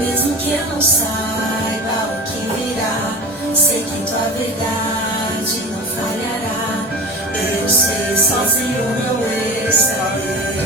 Mesmo que eu não saiba o que virá, sei que tua verdade não falhará. Eu sei, sozinho não estarei.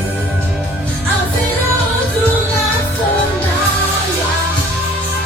Haverá outro na fornalha,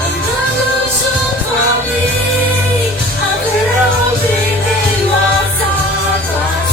andando junto a mim. Haverá outro em meio às águas,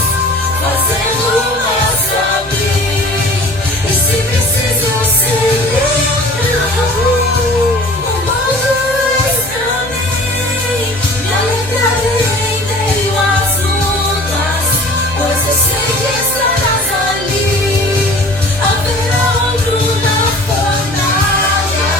fazendo mais pra mim. E se preciso ser lembrado, o mundo está a mim. Me alegrarei em meio às lutas, pois eu sei que estarás ali. Haverá outro na fornalha,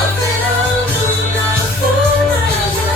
haverá outro na fornalha.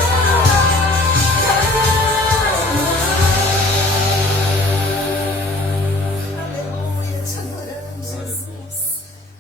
Aleluia, te adoramos, Jesus.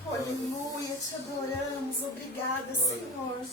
Aleluia, te adoramos. Obrigada, Senhor.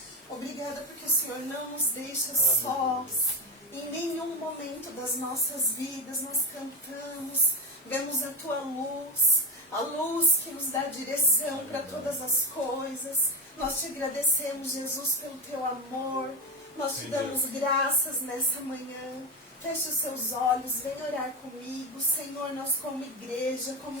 Obrigada porque o Senhor não nos deixa sós. Em nenhum momento das nossas vidas nós cantamos, vemos a tua luz, a luz que nos dá direção para todas as coisas. Nós te agradecemos, Jesus, pelo teu amor. Nós te damos graças nessa manhã. Feche os seus olhos, vem orar comigo. Senhor, nós como igreja, como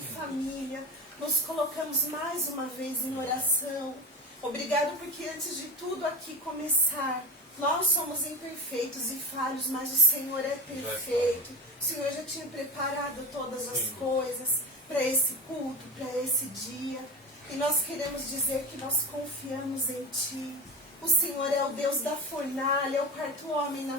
família, nos colocamos mais uma vez em oração. Obrigado porque antes de tudo aqui começar, nós somos imperfeitos e falhos, mas o Senhor é perfeito. O Senhor já tinha preparado todas as coisas para esse culto, para esse dia. E nós queremos dizer que nós confiamos em Ti. O Senhor é o Deus da fornalha, é o quarto homem na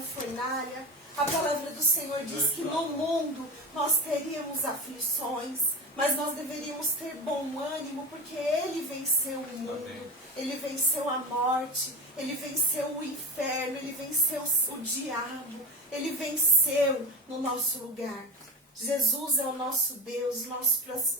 fornalha. A palavra do Senhor diz que no mundo nós teríamos aflições, mas nós deveríamos ter bom ânimo, porque Ele venceu o mundo, Ele venceu a morte, Ele venceu o inferno, Ele venceu o diabo, Ele venceu no nosso lugar. Jesus é o nosso Deus,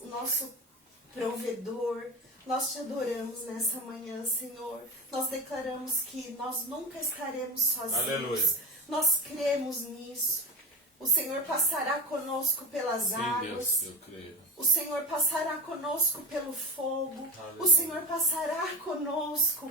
o nosso provedor. Nós te adoramos nessa manhã, Senhor. Nós declaramos que nós nunca estaremos sozinhos. Aleluia. Nós cremos nisso. O Senhor passará conosco pelas águas. Deus, eu creio. O Senhor passará conosco pelo fogo. Aleluia. O Senhor passará conosco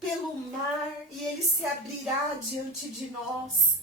pelo mar e Ele se abrirá diante de nós.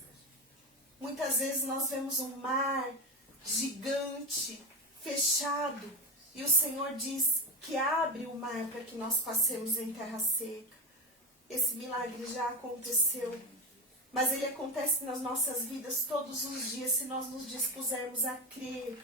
Muitas vezes nós vemos um mar gigante, fechado, e o Senhor diz que abre o mar para que nós passemos em terra seca. Esse milagre já aconteceu, mas ele acontece nas nossas vidas todos os dias se nós nos dispusermos a crer.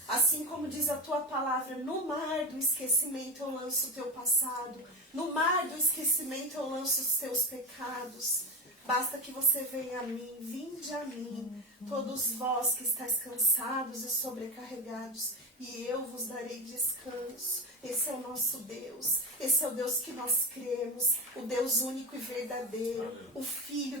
Assim como diz a tua palavra, no mar do esquecimento eu lanço o teu passado, no mar do esquecimento eu lanço os teus pecados. Basta que você venha a mim, vinde a mim, todos vós que estáis cansados e sobrecarregados, e eu vos darei descanso. Esse é o nosso Deus, esse é o Deus que nós cremos, o Deus único e verdadeiro, o Filho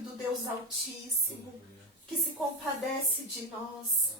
do Deus Altíssimo, que se compadece de nós,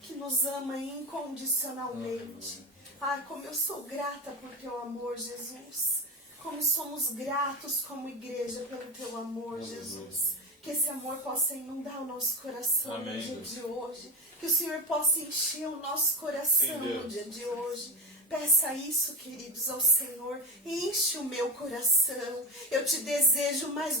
que nos ama incondicionalmente. Ah, como eu sou grata por teu amor, Jesus. Como somos gratos como igreja pelo teu amor, Jesus. Que esse amor possa inundar o nosso coração no dia de hoje. Que o Senhor possa encher o nosso coração no dia de hoje. Peça isso, queridos, ao Senhor. Enche o meu coração. Eu te desejo mais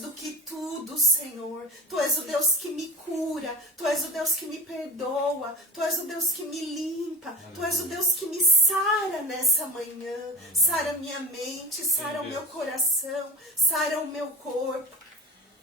do que tudo, Senhor. Tu és o Deus que me cura. Tu és o Deus que me perdoa. Tu és o Deus que me limpa. Tu és o Deus que me sara nessa manhã. Sara minha mente, sara o meu coração, sara o meu corpo.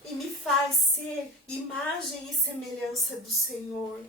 E me faz ser imagem e semelhança do Senhor.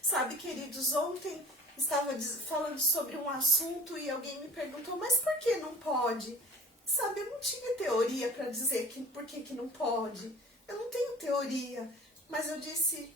Sabe, queridos, ontem estava falando sobre um assunto e alguém me perguntou, mas por que não pode? Sabe, eu não tinha teoria para dizer por que não pode. Eu não tenho teoria, mas eu disse,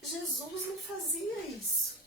Jesus não fazia isso.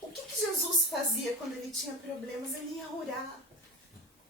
O que Jesus fazia quando ele tinha problemas? Ele ia orar.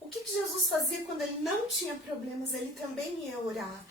O que Jesus fazia quando ele não tinha problemas? Ele também ia orar.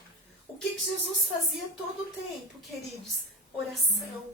O que Jesus fazia todo o tempo, queridos? Oração.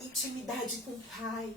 Intimidade com o Pai.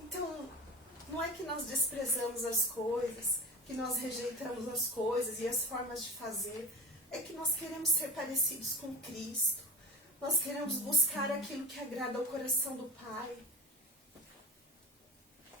Então, não é que nós desprezamos as coisas, que nós rejeitamos as coisas e as formas de fazer. É que nós queremos ser parecidos com Cristo. Nós queremos buscar aquilo que agrada ao coração do Pai.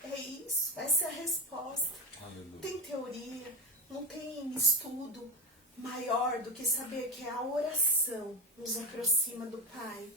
É isso, essa é a resposta. Aleluia. Não tem teoria, não tem estudo maior do que saber que a oração nos aproxima do Pai.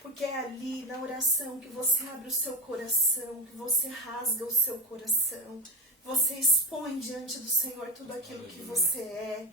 Porque é ali na oração que você abre o seu coração, que você rasga o seu coração, você expõe diante do Senhor tudo aquilo que você é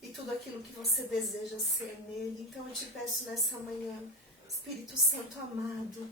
e tudo aquilo que você deseja ser nele. Então eu te peço nessa manhã, Espírito Santo amado,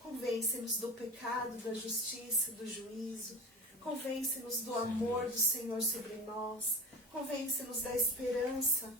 convence-nos do pecado, da justiça, do juízo. Convence-nos do amor do Senhor sobre nós. Convence-nos da esperança,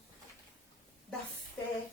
da fé.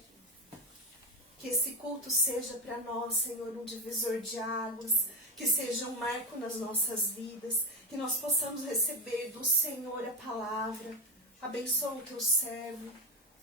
Que esse culto seja para nós, Senhor, um divisor de águas. Que seja um marco nas nossas vidas. Que nós possamos receber do Senhor a palavra. Abençoa o teu servo,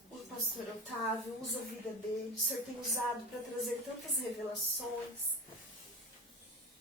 o pastor Otávio. Usa a vida dele. O Senhor tem usado para trazer tantas revelações.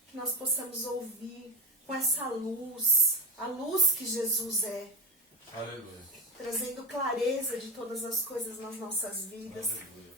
Que nós possamos ouvir com essa luz, a luz que Jesus é, Aleluia. trazendo clareza de todas as coisas nas nossas vidas. Aleluia.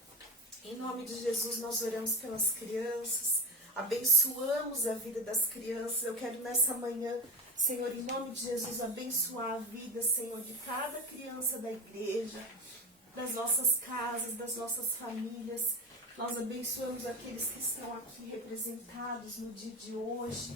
Em nome de Jesus nós oramos pelas crianças, abençoamos a vida das crianças. Eu quero nessa manhã, Senhor, em nome de Jesus, abençoar a vida, Senhor, de cada criança da igreja, das nossas casas, das nossas famílias. Nós abençoamos aqueles que estão aqui representados no dia de hoje,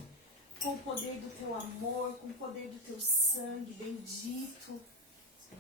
com o poder do teu amor, com o poder do teu sangue bendito.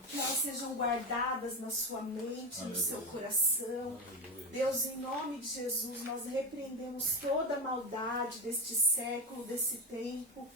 Que elas sejam guardadas na sua mente, no seu coração. Aleluia. Deus, em nome de Jesus, nós repreendemos toda a maldade deste século, desse tempo.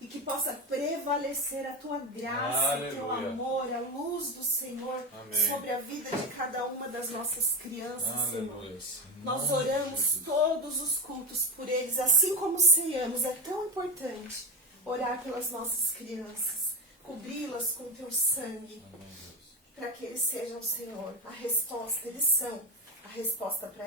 E que possa prevalecer a tua graça, o teu Aleluia. amor, a luz do Senhor Amém. sobre a vida de cada uma das nossas crianças, Senhor. Aleluia. Nós oramos todos os cultos por eles, assim como ceiamos. É tão importante orar pelas nossas crianças, cobri-las com teu sangue, Amém, Deus. para que eles sejam, Senhor, a resposta. Eles são a resposta para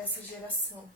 essa geração.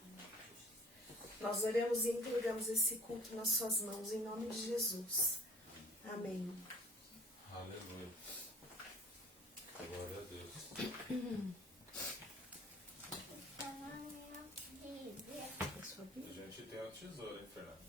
Nós oramos e entregamos esse culto nas suas mãos, em nome de Jesus. Amém. Aleluia. Glória a Deus. A gente tem um tesouro, hein, Fernando?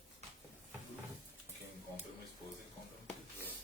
Quem encontra uma esposa, encontra um tesouro.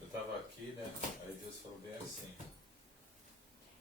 Eu estava aqui, né? Aí Deus falou bem assim.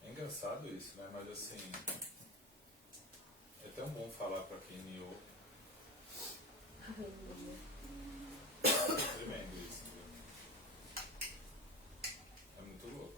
É engraçado isso, né? Mas assim, é tão bom falar para quem me ouve. É tremendo isso, viu? É muito louco.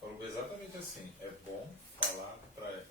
Falou exatamente assim. É bom falar para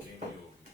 quem me ouve.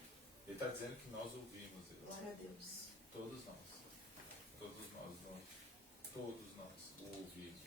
Ele está dizendo que nós ouvimos Deus. Glória a Deus. Todos nós. Todos nós. Todos nós o ouvimos.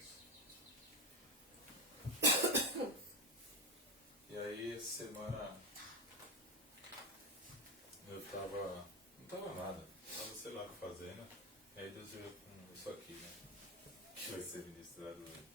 E aí, essa semana, eu tava. Não tava nada. Tava, sei lá, fazendo. E aí Deus veio com isso aqui, né? Que vai ser ministrado hoje.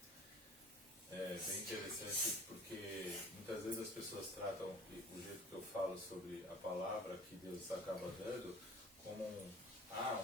É bem interessante porque muitas vezes as pessoas tratam o jeito que eu falo sobre a palavra que Deus acaba dando como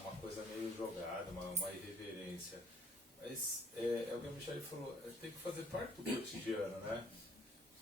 uma coisa meio jogada, uma irreverência. Mas é o que a Michelle falou, tem que fazer parte do cotidiano, né?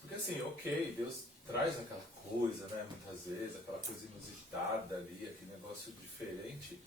Porque assim, ok, Deus traz aquela coisa, né? Muitas vezes, aquela coisa inusitada ali, aquele negócio diferente,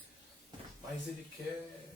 mas Ele quer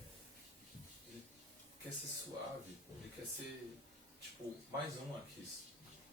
ser suave, Ele quer ser, tipo, mais um aqui,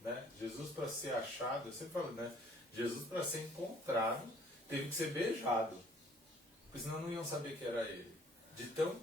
né? Jesus para ser achado, eu sempre falo, né? Jesus para ser encontrado, teve que ser beijado, porque senão não iam saber que era Ele, de tão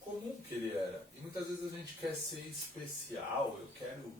comum que Ele era. E muitas vezes a gente quer ser especial, eu quero...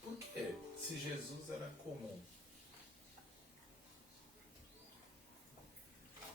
por quê? Se Jesus era comum.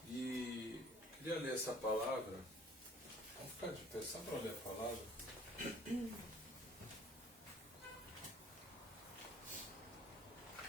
E queria ler essa palavra. Vamos ficar de pé só para ler a palavra.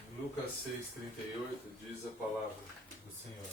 Em Lucas 6,38 diz a palavra do Senhor.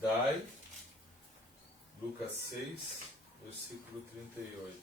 Dai, Lucas 6, versículo 38.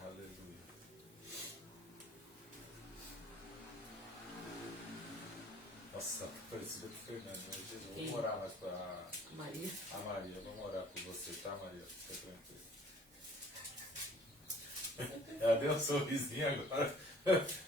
Aleluia. Nossa, tá parecido com o Fernando, mas Jesus, vamos orar mais para Maria. a Maria. Vamos orar por você, tá, Maria? Fica tranquila. Ela deu um sorrisinho agora,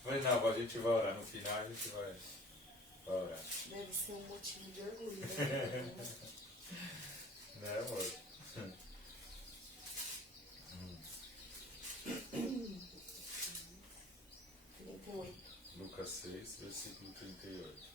Mas não, a gente vai orar. No final a gente vai orar. Deve ser um motivo de orgulho, né? Né, amor? 38. Lucas 6, versículo 38.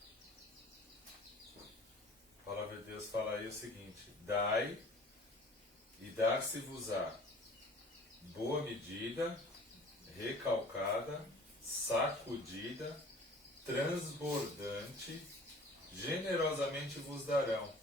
A palavra de Deus fala aí o seguinte: dai e dar-se-vos-á boa medida, recalcada, sacudida, transbordante, generosamente vos darão.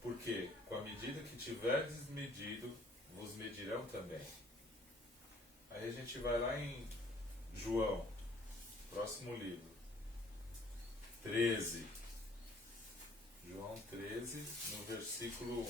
Porque com a medida que tiverdes medido, vos medirão também. Aí a gente vai lá em João, próximo livro, 13. João 13, no versículo 1.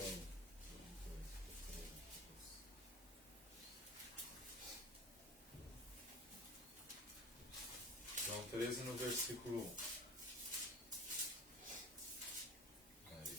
João 13, no versículo 1. Aí.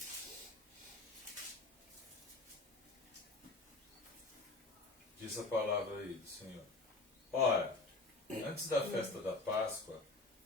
Diz a palavra aí do Senhor. Ora, antes da festa da Páscoa,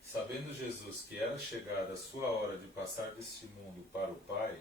sabendo Jesus que era chegada a sua hora de passar deste mundo para o Pai,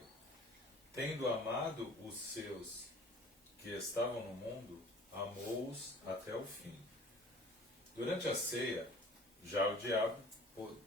tendo amado os seus que estavam no mundo, amou-os até o fim. Durante a ceia, já o diabo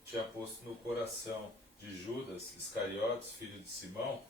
tinha posto no coração de Judas Iscariotes, filho de Simão,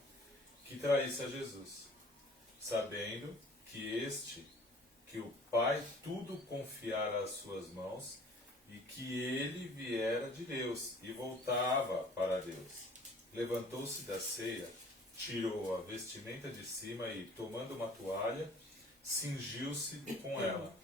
que traísse a Jesus, sabendo que o Pai tudo confiara às suas mãos e que ele viera de Deus e voltava para Deus. Levantou-se da ceia, tirou a vestimenta de cima e, tomando uma toalha, cingiu-se com ela.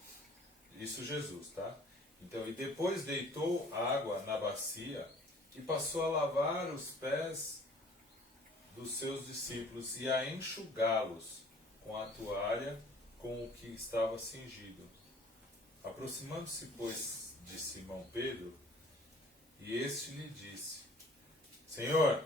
Isso Jesus, tá? Então, e depois deitou água na bacia e passou a lavar os pés dos seus discípulos e a enxugá-los com a toalha com o que estava cingido. Aproximando-se, pois, de Simão Pedro, e este lhe disse: Senhor,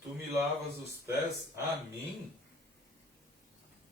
tu me lavas os pés a mim?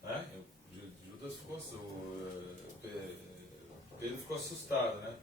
Né? Judas ficou, Pedro ficou assustado, né?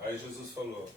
Aí Jesus falou: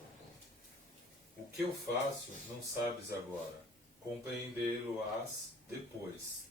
o que eu faço não sabes agora, compreendê-lo-ás depois.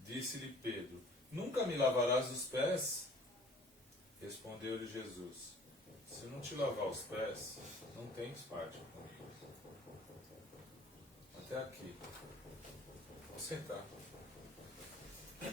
Disse-lhe Pedro: nunca me lavarás os pés? Respondeu-lhe Jesus: se não te lavar os pés, não tens parte comigo. Até aqui. Vou sentar. Não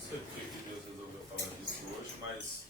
sei por que Deus resolveu falar disso hoje, mas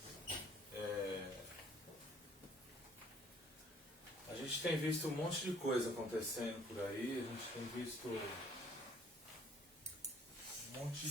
a gente tem visto um monte de coisa acontecendo por aí, a gente tem visto um monte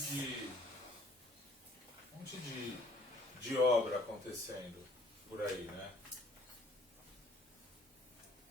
de obra acontecendo por aí, né?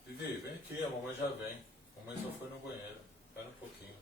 Vivi, vem aqui, a mamãe já vem. A mamãe só foi no banheiro, espera um pouquinho.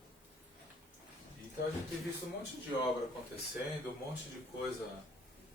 Então a gente tem visto um monte de obra acontecendo, um monte de coisa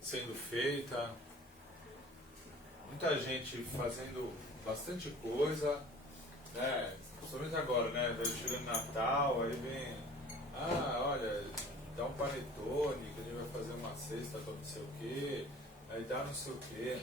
sendo feita, muita gente fazendo bastante coisa, né? Principalmente agora, né? Vai chegando Natal, aí vem, olha, dá um panetone, que a gente vai fazer uma cesta com não sei o quê, aí dá não sei o quê,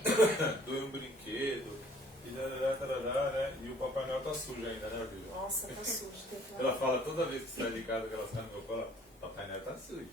doe um brinquedo, e né? E o Papai Noel tá sujo ainda, né, Bíblia? Nossa, tá sujo. Tem que Ela fala toda vez que sai de casa, que ela sai no meu colo, Papai Noel tá sujo.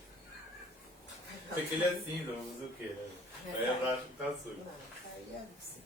Sei que ele é assim, não usa o quê, né? Aí ela acha que tá sujo. Não, aí é você.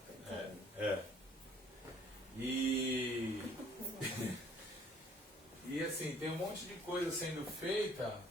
E assim, tem um monte de coisa sendo feita,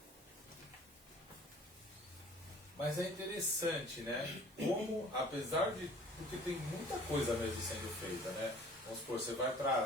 mas é interessante, né? Como, apesar de... Porque tem muita coisa mesmo sendo feita, né? Vamos supor, você vai para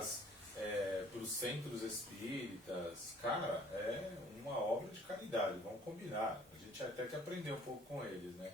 os centros espíritas, cara, é uma obra de caridade, vamos combinar. A gente até que aprender um pouco com eles, né?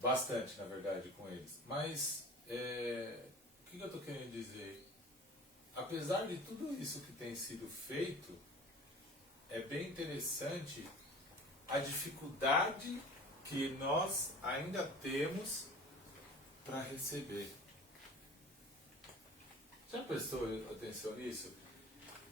Bastante, na verdade, com eles. Mas, o que eu estou querendo dizer? Apesar de tudo isso que tem sido feito, é bem interessante a dificuldade que nós ainda temos para receber. Já prestou atenção nisso?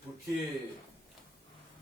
Porque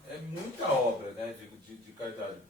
é muita obra, né, de caridade.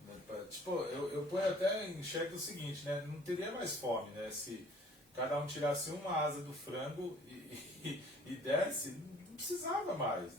Tipo, eu ponho até em xeque o seguinte, né, não teria mais fome, né, se cada um tirasse uma asa do frango e desse, não precisava mais,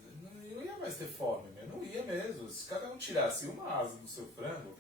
não ia mais ter fome, né? Não ia mesmo. Se cada um tirasse uma asa do seu frango,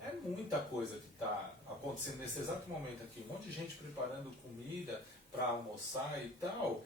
é muita coisa que está acontecendo nesse exato momento aqui, um monte de gente preparando comida para almoçar e tal.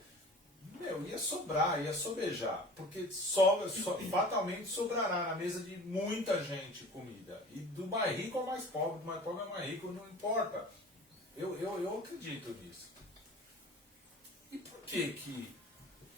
Meu, ia sobrar, ia sobejar, porque fatalmente sobrará na mesa de muita gente comida. E do mais rico ao mais pobre, do mais pobre ao mais rico, não importa. Eu acredito nisso. E por que,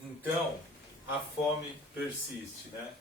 então, a fome persiste, né?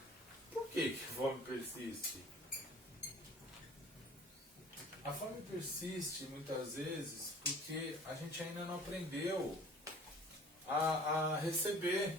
Por que a fome persiste? A fome persiste muitas vezes porque a gente ainda não aprendeu a receber.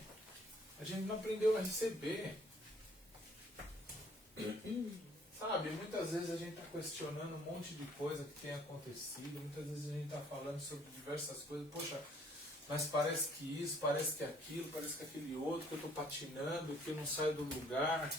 A gente não aprendeu a receber. Sabe, muitas vezes a gente está questionando um monte de coisa que tem acontecido, muitas vezes a gente está falando sobre diversas coisas, poxa, mas parece que isso, parece que aquilo, parece que aquele outro, que eu estou patinando, que eu não saio do lugar.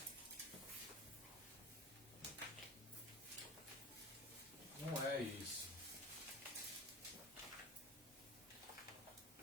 Não é isso.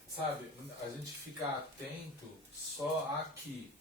Sabe, a gente fica atento só aqui.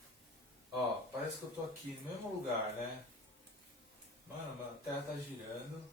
Ó, parece que eu estou aqui no mesmo lugar, né? Mano, a Terra está girando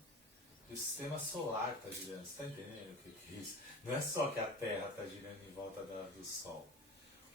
e o sistema solar está girando. Você está entendendo o que é isso? Não é só que a Terra está girando em volta do Sol.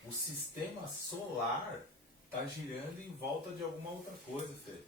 O sistema solar está girando em volta de alguma outra coisa, Fê.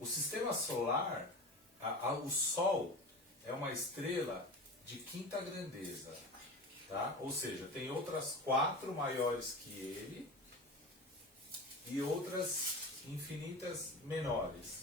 O sistema solar, o Sol é uma estrela de quinta grandeza. Tá? Ou seja, tem outras 4 maiores que ele e outras infinitas menores.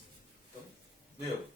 Então,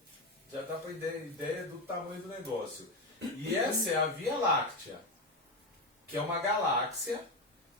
já dá para ideia do tamanho do negócio. E essa é a Via Láctea, que é uma galáxia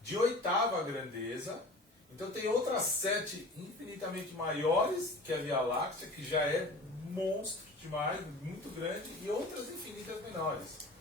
de 8ª grandeza. Então tem outras 7 infinitamente maiores que a Via Láctea, que já é monstro demais, muito grande, e outras infinitas menores.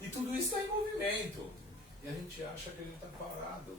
E tudo isso está em movimento. E a gente acha que a gente está parado.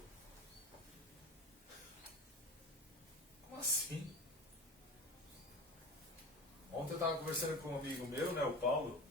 Como assim? Ontem eu estava conversando com um amigo meu, né, o Paulo,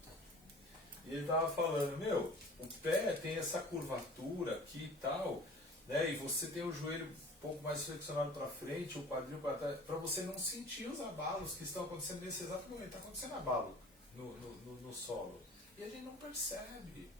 e ele estava falando, o pé tem essa curvatura aqui e tal, né, e você tem o joelho um pouco mais flexionado para frente, o quadril para trás, para você não sentir os abalos que estão acontecendo nesse exato momento. Está acontecendo abalo no solo. E a gente não percebe.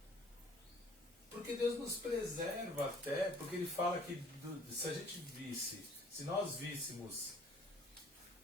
Porque Deus nos preserva até, porque Ele fala que se a gente visse, se nós víssemos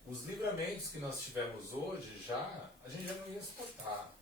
os livramentos que nós tivemos hoje, a gente já não ia suportar,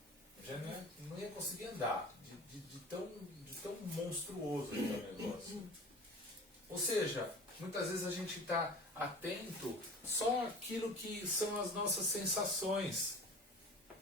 já não ia conseguir andar, de tão monstruoso que é o negócio. Ou seja, muitas vezes a gente está atento só àquilo que são as nossas sensações.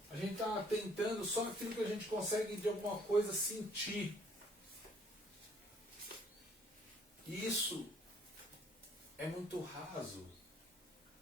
A gente está atentando só àquilo que a gente consegue de alguma coisa sentir. Isso é muito raso.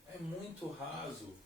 É muito raso.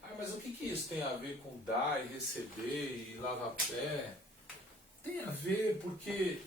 Ah, mas o que isso tem a ver com dar e receber e lavar pé? Tem a ver porque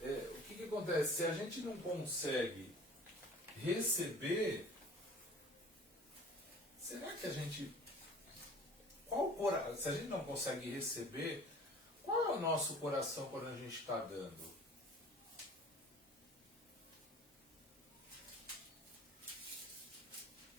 o que acontece? Se a gente não consegue receber, será que a gente... Se a gente não consegue receber, qual é o nosso coração quando a gente está dando?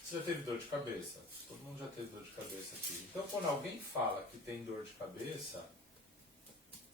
Você já teve dor de cabeça? Todo mundo já teve dor de cabeça aqui. Então, quando alguém fala que tem dor de cabeça,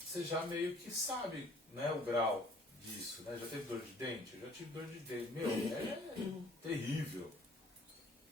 você já meio que sabe, né, o grau disso. Né? Já teve dor de dente? Eu já tive dor de dente. É terrível.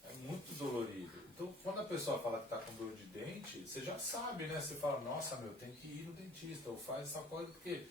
É muito dolorido. Então, quando a pessoa fala que está com dor de dente, você já sabe, né? Você fala, nossa, tem que ir no dentista, ou faz essa coisa, por quê?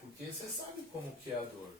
Porque você sabe como que é a dor.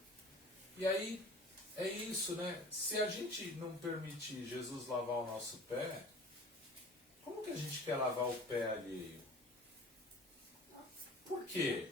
E aí, é isso, né? Se a gente não permitir Jesus lavar o nosso pé, como que a gente quer lavar o pé alheio? Por quê?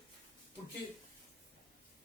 Porque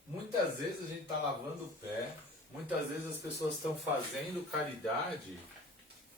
muitas vezes a gente está lavando o pé, muitas vezes as pessoas estão fazendo caridade,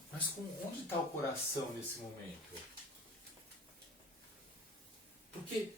mas onde está o coração nesse momento? Porque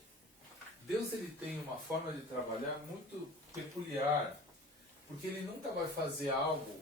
Deus ele tem uma forma de trabalhar muito peculiar. Porque ele nunca vai fazer algo,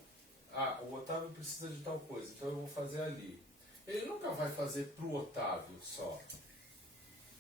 o Otávio precisa de tal coisa, então eu vou fazer ali. Ele nunca vai fazer para o Otávio só.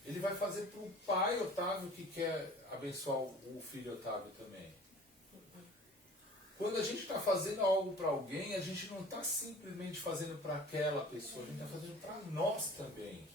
Ele vai fazer para o pai Otávio que quer abençoar o filho Otávio também. Quando a gente está fazendo algo para alguém, a gente não está simplesmente fazendo para aquela pessoa, a gente está fazendo para nós também.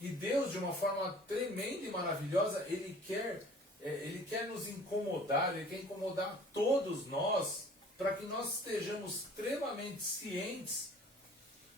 E Deus, de uma forma tremenda e maravilhosa, Ele quer nos incomodar, Ele quer incomodar todos nós, para que nós estejamos extremamente cientes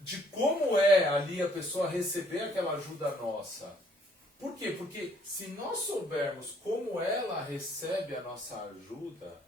de como é ali a pessoa receber aquela ajuda nossa. Por quê? Porque se nós soubermos como ela recebe a nossa ajuda,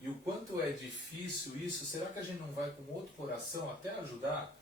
e o quanto é difícil isso, será que a gente não vai com outro coração até ajudar?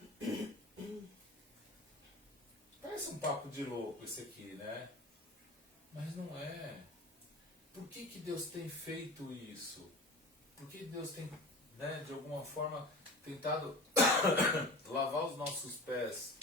Parece um papo de louco esse aqui, né? Mas não é. Por que Deus tem feito isso? Por que Deus tem, né, de alguma forma, tentado lavar os nossos pés?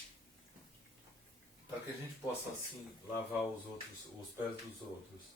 Para que a gente possa, assim, lavar os pés dos outros.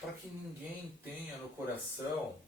Para que ninguém tenha no coração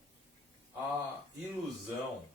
a ilusão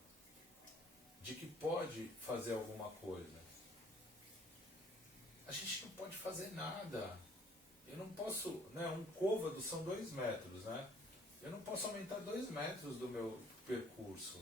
de que pode fazer alguma coisa. A gente não pode fazer nada. Eu não posso, né, um côvado são 2 metros, né? Eu não posso aumentar 2 metros do meu percurso.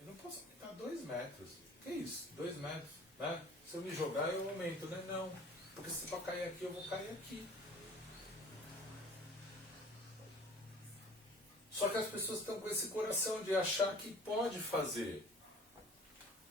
Eu não posso aumentar 2 metros. Que isso? 2 metros, né? Se eu me jogar, eu aumento, né? Não. Porque se eu cair aqui, eu vou cair aqui. Só que as pessoas estão com esse coração de achar que pode fazer.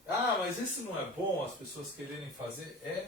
Ah, mas isso não é bom, as pessoas quererem fazer? É.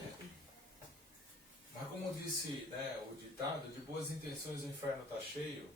Mas como disse, né, o ditado, de boas intenções o inferno está cheio.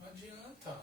Não adianta.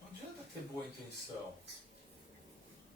Não adianta ter boa intenção.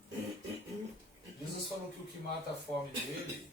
Jesus falou que o que mata a fome dele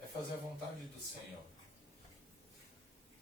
é fazer a vontade do Senhor.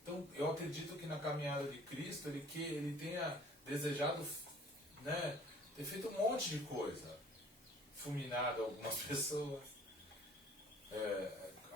Então, eu acredito que na caminhada de Cristo, ele tenha desejado, né, ter feito um monte de coisa. Fulminado algumas pessoas,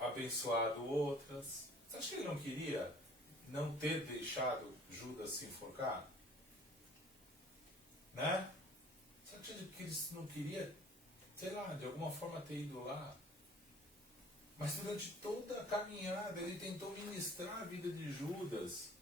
abençoado outras. Você acha que ele não queria não ter deixado Judas se enforcar? Né? Você acha que ele não queria, sei lá, de alguma forma ter ido lá? Mas durante toda a caminhada ele tentou ministrar a vida de Judas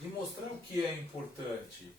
e mostrar o que é importante.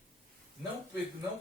Não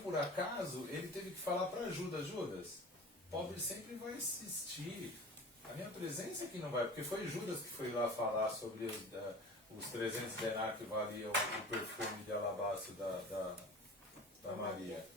por acaso ele teve que falar para Judas: Judas, pobre sempre vai existir. A minha presença aqui não vai, porque foi Judas que foi lá falar sobre os 300 denários que valia o perfume de alabastro da Maria.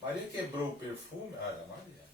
Maria quebrou o perfume. Da Maria.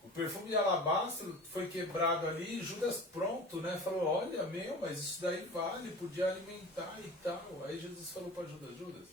O perfume de alabastro foi quebrado ali, e Judas pronto, né? Falou: olha, mas isso daí vale, podia alimentar e tal. Aí Jesus falou para Judas: Judas,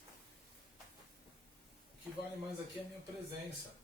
o que vale mais aqui é a minha presença.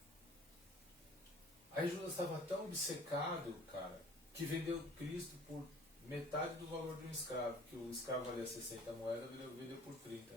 Aí Judas estava tão obcecado, cara, que vendeu Cristo por metade do valor de um escravo, que o escravo valia 60 moedas, vendeu por 30.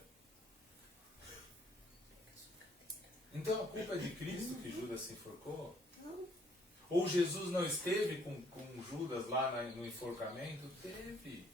Então a culpa é de Cristo que Judas se enforcou? Ou Jesus não esteve com Judas lá no enforcamento? Teve.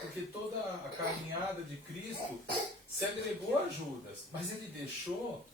Porque toda a caminhada de Cristo se agregou a Judas. Mas ele deixou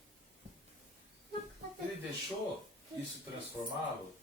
isso transformá-lo?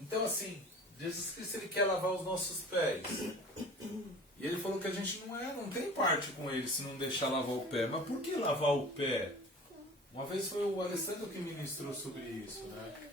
Então, assim, Jesus Cristo, ele quer lavar os nossos pés. E ele falou que a gente não tem parte com ele se não deixar lavar o pé. Mas por que lavar o pé? Uma vez foi o Alessandro que ministrou sobre isso, né?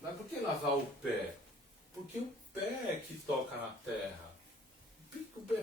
Mas por que lavar o pé? Porque o pé é que toca na terra.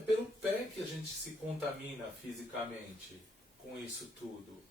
Pelo pé que a gente se contamina fisicamente com isso tudo.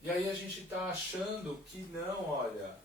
E aí a gente está achando que não, olha,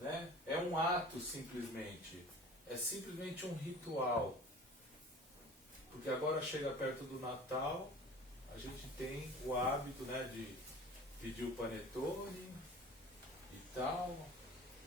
né? É um ato simplesmente. É simplesmente um ritual. Porque agora chega perto do Natal, a gente tem o hábito, né, de pedir o panetone e tal.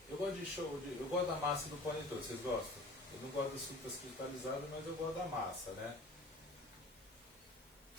Eu gosto da massa do panetone, vocês gostam? Eu não gosto das frutas cristalizadas, mas eu gosto da massa, né?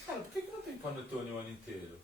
Cara, por que não tem panetone o ano inteiro?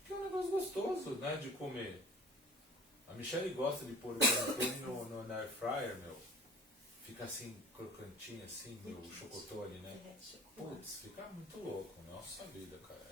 Porque é um negócio gostoso, né, de comer. A Michelle gosta de pôr o panetone na air fryer, meu. Fica assim, crocantinho assim, meu, o chocotone, né? Putz, fica muito louco, nossa vida, cara.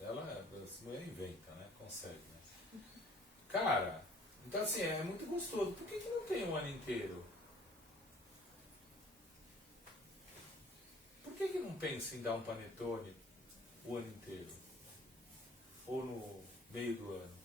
Essa mulher inventa, né? Consegue, né? Cara, então assim, é muito gostoso. Por que não tem o ano inteiro? Por que não pensa em dar um panetone o ano inteiro? Ou no meio do ano?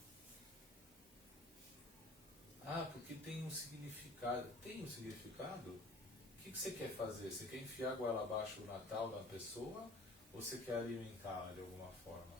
Ah, porque tem um significado. Tem um significado? O que você quer fazer? Você quer enfiar goela abaixo o Natal da pessoa? Ou você quer alimentá-la de alguma forma?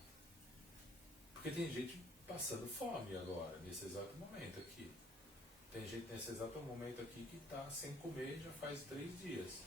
Porque tem gente passando fome agora, nesse exato momento aqui. Tem gente nesse exato momento aqui que está sem comer já faz 3 dias.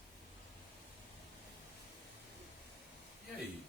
E aí?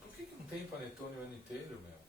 Por que não tem panetone o ano inteiro, meu?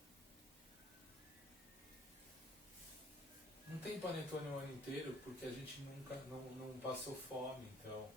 Não tem panetone o ano inteiro porque a gente nunca não passou fome, então.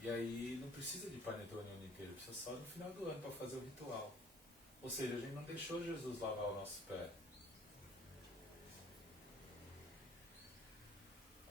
E aí não precisa de panetone o ano inteiro, precisa só no final do ano para fazer o ritual. Ou seja, a gente não deixou Jesus lavar o nosso pé.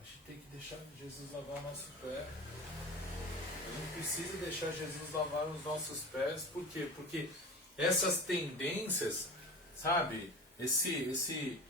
A gente tem que deixar Jesus lavar o nosso pé. A gente precisa deixar Jesus lavar os nossos pés. Por quê? Porque essas tendências, sabe? Esse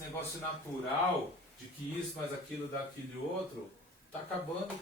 negócio natural de que isso, mas aquilo, daquele outro, está acabando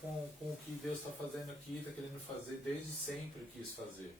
com o que Deus está fazendo aqui, está querendo fazer desde sempre quis fazer.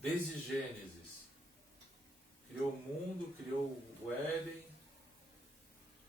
Desde Gênesis. Criou o mundo, criou o Éden.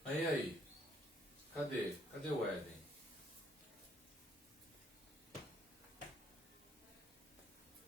Aí? Cadê? Cadê o Éden?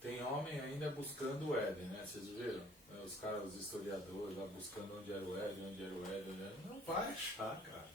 Tem homem ainda buscando o Éden, né? Vocês viram? Os caras, os historiadores lá buscando onde era o Éden, onde era o Éden, onde era... Não vai achar, cara.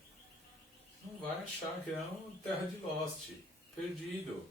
Não vai achar, que é uma terra de Lost. Perdido.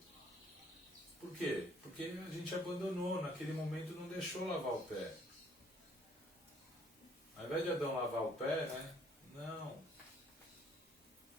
Por quê? Porque a gente abandonou, naquele momento não deixou lavar o pé. Ao invés de Adão lavar o pé, né?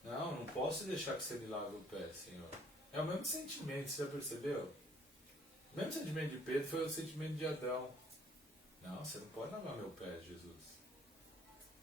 Não posso deixar que você me lave o pé, Senhor. É o mesmo sentimento, você já percebeu? O mesmo sentimento de Pedro foi o sentimento de Adão. Não, você não pode lavar meu pé, Jesus.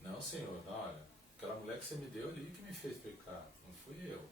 Não, Senhor, não, olha, aquela mulher que você me deu ali que me fez pecar, não fui eu.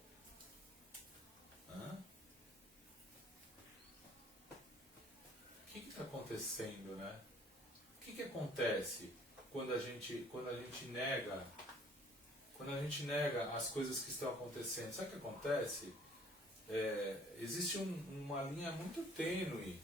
Hã? O que está acontecendo, né? O que acontece quando a gente nega as coisas que estão acontecendo? Sabe o que acontece? Existe uma linha muito tênue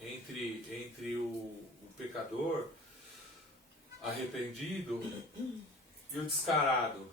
entre o pecador arrependido e o descarado.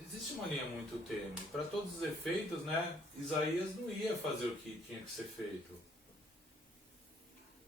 Existe uma linha muito tênue. Para todos os efeitos, né, Isaías não ia fazer o que tinha que ser feito.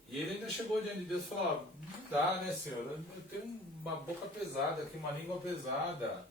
E ele ainda chegou diante de Deus e falou: não dá, né, Senhor? Eu tenho uma boca pesada aqui, uma língua pesada.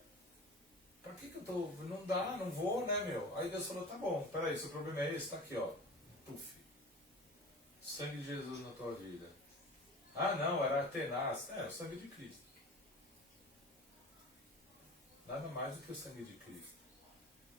Pra que eu tô... Não dá, não vou, né, meu? Aí Deus falou: tá bom, peraí, seu problema é esse, tá aqui, ó. Puf. Sangue de Jesus na tua vida. Ah, não, era tenaz. O sangue de Cristo. Nada mais do que o sangue de Cristo.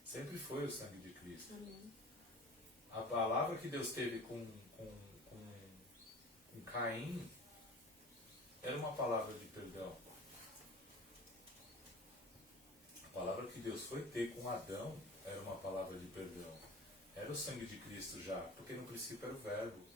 Sempre foi o sangue de Cristo. Amém. A palavra que Deus teve com Caim era uma palavra de perdão. A palavra que Deus foi ter com Adão era uma palavra de perdão. Era o sangue de Cristo já, porque no princípio era o Verbo.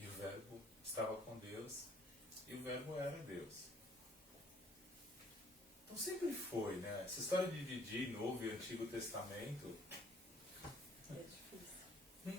E o Verbo estava com Deus, e o Verbo era Deus. Então sempre foi, né? Essa história de dividir Novo e Antigo Testamento... É difícil.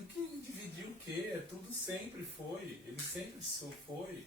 Que dividir o quê? Tudo sempre foi. Ele sempre foi.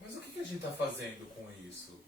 Mas o que a gente está fazendo com isso?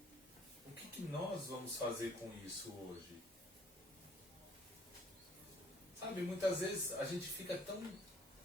O que nós vamos fazer com isso hoje? Sabe, muitas vezes a gente fica tão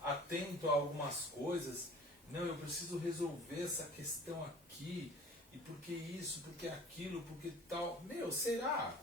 atento a algumas coisas. Não, eu preciso resolver essa questão aqui. E por que isso, por que aquilo, por que tal? Meu, será?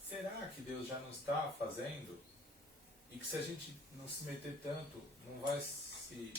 Será que Deus já não está fazendo? E que se a gente não se meter tanto, não vai se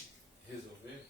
resolver?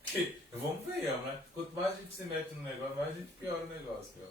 Porque, vamos ver, né? Quanto mais a gente se mete no negócio, mais a gente piora o negócio. Meu.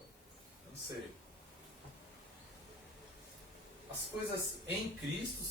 Não sei. As coisas em Cristo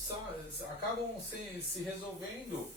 acabam se resolvendo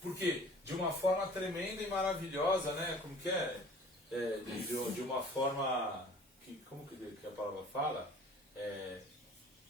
Porque de uma forma tremenda e maravilhosa, né? Como que é? De uma forma como que a palavra fala?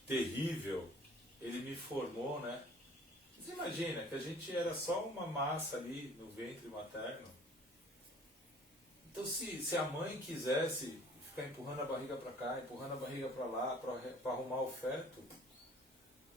Terrível. Ele me formou, né? Você imagina que a gente era só uma massa ali no ventre materno. Então se a mãe quisesse ficar empurrando a barriga para cá, empurrando a barriga para lá, para arrumar o feto, o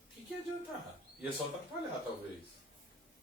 que ia adiantar? Ia só atrapalhar, talvez.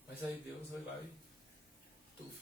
Mas aí Deus vai lá e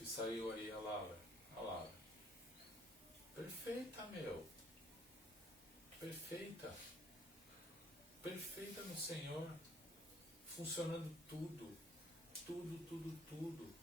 saiu aí a Laura. Perfeita, meu. Perfeita. Perfeita no Senhor. Funcionando tudo. Tudo.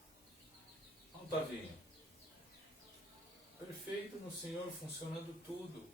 Olha o Tavinho. Perfeito no Senhor, funcionando tudo.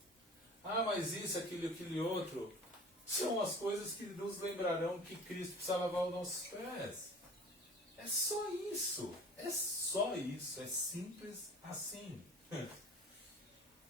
Ah, mas isso, aquele outro. São as coisas que nos lembrarão que Cristo precisa lavar os nossos pés. É só isso. É simples assim.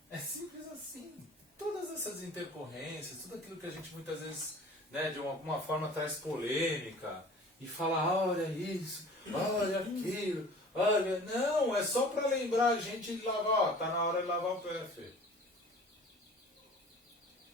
É simples assim. Todas essas intercorrências, tudo aquilo que a gente muitas vezes, né, de alguma forma traz polêmica e fala, olha isso, olha aquilo, olha... Não, é só para lembrar a gente de lavar. Ó, tá na hora de lavar o pé, Fê.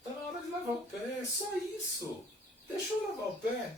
Tá na hora de lavar o pé, é só isso. Deixa eu lavar o pé.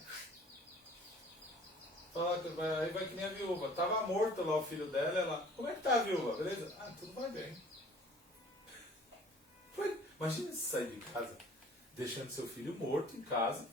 Aí vai que nem a viúva. Tava morto lá o filho dela, ela... Como é que tá a viúva? Beleza? Ah, tudo vai bem. Imagina você sair de casa, deixando seu filho morto em casa,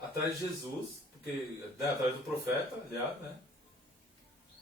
atrás de Jesus, porque, né, atrás do profeta, aliás, né?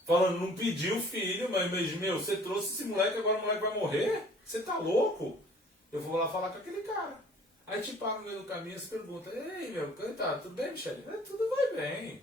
Falando, não pediu o filho, mas, meu, você trouxe esse moleque, agora o moleque vai morrer? Você tá louco? Eu vou lá falar com aquele cara. Aí te para no meio do caminho e se pergunta, ei, meu, tá, tudo bem, Michele? Tudo vai bem.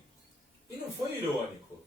E não foi irônico.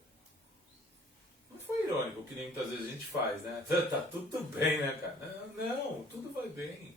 Não foi irônico, que nem muitas vezes a gente faz, né? Tá tudo bem, né, cara? Não, tudo vai bem.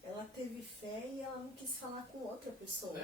Ela teve fé e ela não quis falar com outra pessoa.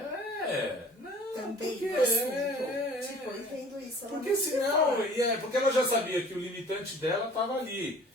Não. Também porque, do assunto. Tipo, eu entendo isso. Ela porque não senão, porque ela já sabia que o limitante dela estava ali.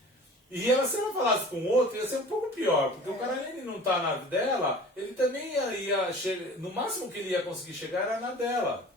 E ela, se ela falasse com outro, ia ser um pouco pior, porque o cara, ele não tá na dela, ele também ia chegar, no máximo que ele ia conseguir chegar era na dela.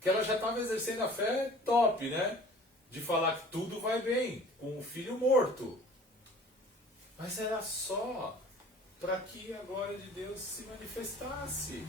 Que ela já estava exercendo a fé top, né? De falar que tudo vai bem, com o filho morto. Mas era só para que a glória de Deus se manifestasse.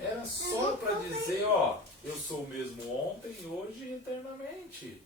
Era só para dizer, ó, eu sou o mesmo ontem, hoje e eternamente.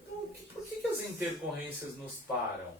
Então, por que as intercorrências nos param?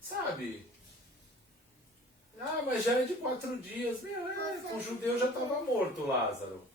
Sabe? Ah, mas já é de 4 dias. O judeu já estava morto, Lázaro.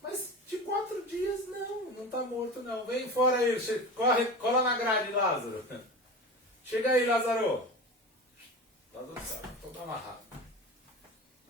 Mas de 4 dias não está morto não. Vem fora aí, cola na grade, Lázaro. Chega aí, Lázaro. Lázaro está todo amarrado.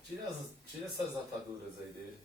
Tira essas ataduras aí dele.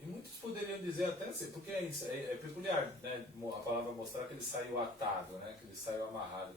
E muitos poderiam dizer até assim, porque é peculiar, né, a palavra mostrar que ele saiu atado, né, que ele saiu amarrado.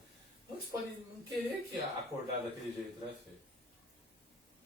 Muitos podem não querer acordar daquele jeito, né, Fê?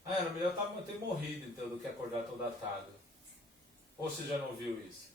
Era melhor ter morrido, então, do que acordar todo atado. Ou você já não viu isso?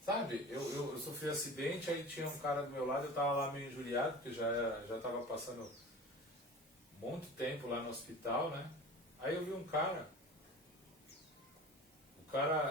Sabe, eu sofri um acidente, aí tinha um cara do meu lado, eu estava lá meio injuriado, porque já estava passando muito tempo lá no hospital, né? Aí eu vi um cara,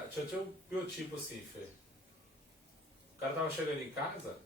tinha um biotipo assim, Fê. O cara tava chegando em casa,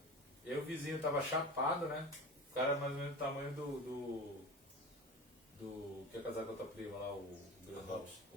e aí o vizinho tava chapado, né? O cara mais ou menos do tamanho do que é casado com a tua prima lá, o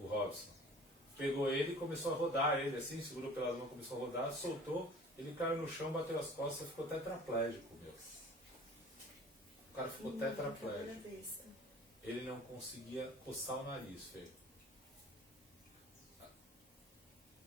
Robson. Pegou ele e começou a rodar ele assim, segurou pelas mãos, começou a rodar, soltou, ele caiu no chão, bateu as costas, ficou tetraplégico, meu. O cara ficou tetraplégico. Ele não conseguia coçar o nariz, Fê.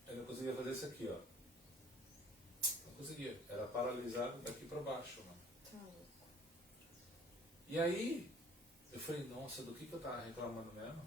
Ele não conseguia fazer isso aqui, ó. Não conseguia. Era paralisado daqui pra baixo, mano. E aí, eu falei, nossa, do que eu tava reclamando mesmo?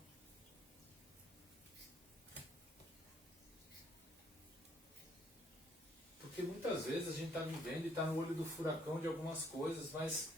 Porque muitas vezes a gente está vivendo e está no olho do furacão de algumas coisas, mas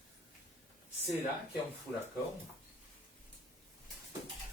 será que é um furacão?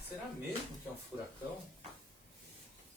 Será mesmo que é um furacão?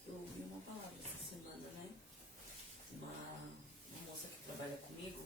Eu ouvi uma palavra essa semana, né? Uma moça que trabalha comigo,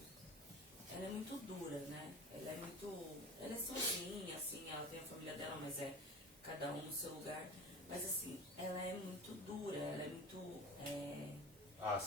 ela é muito dura, né? ela é muito... Ela é sozinha, assim, ela tem a família dela, mas é cada um no seu lugar. Mas assim, ela é muito dura, ela é muito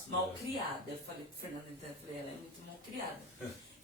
mal criada. Eu falei pro Fernando, então eu falei, ela é muito mal criada.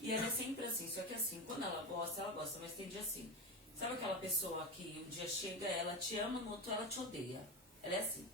E ela é sempre assim, só que assim, quando ela gosta, mas tem dia assim. Sabe aquela pessoa que um dia chega, ela te ama, no outro ela te odeia. Ela é assim.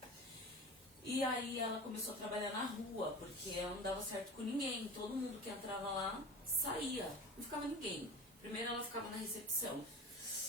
E aí ela começou a trabalhar na rua, porque ela não dava certo com ninguém. Todo mundo que entrava lá saía, não ficava ninguém. Primeiro ela ficava na recepção.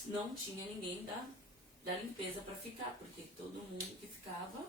Não tinha ninguém da limpeza pra ficar, porque todo mundo que ficava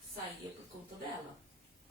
saía por conta dela.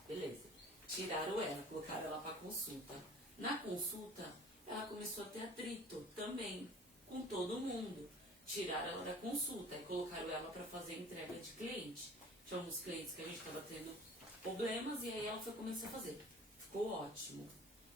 Beleza. Tiraram ela, colocaram ela pra consulta. Na consulta, ela começou a ter atrito também com todo mundo. Tiraram ela da consulta e colocaram ela pra fazer entrega de cliente. Tinha alguns clientes que a gente estava tendo problemas e aí ela foi começar a fazer. Ficou ótimo.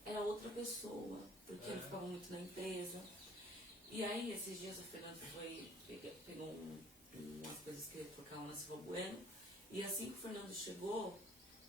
Era outra pessoa, porque ele ficava muito na empresa. E aí, esses dias o Fernando pegou umas coisas que ele ia trocar lá na Silva Bueno. E assim que o Fernando chegou,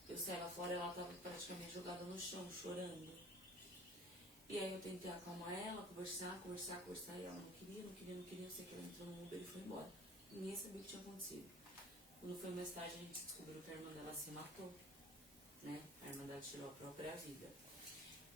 eu saí lá fora e ela estava praticamente jogada no chão, chorando. E aí eu tentei acalmar ela, conversar, e ela não queria. Eu sei que ela entrou no Uber e foi embora. Ninguém sabia o que tinha acontecido. Quando foi mais tarde, a gente descobriu que a irmã dela se matou, né? A irmã dela tirou a própria vida.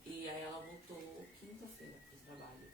E aí ela voltou quinta-feira pro trabalho.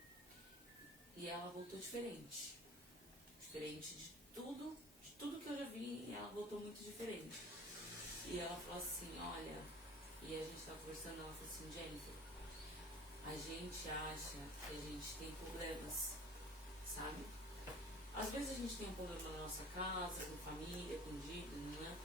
E ela voltou diferente. Diferente de tudo que eu já vi, ela voltou muito diferente. E ela falou assim, olha, e a gente tava conversando, ela falou assim, Jennifer, a gente acha que a gente tem problemas, sabe? Às vezes a gente tem um problema na nossa casa, com família, com dívida, né?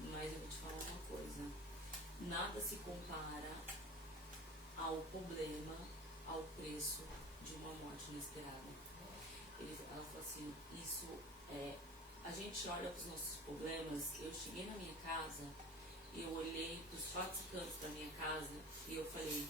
Mas eu vou te falar uma coisa. Nada se compara ao problema, ao preço de uma morte inesperada. Ela falou assim, isso é... A gente olha para os nossos problemas. Eu cheguei na minha casa e eu olhei para os 4 cantos da minha casa e eu falei,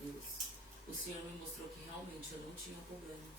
Deus, o Senhor me mostrou que realmente eu não tinha problema.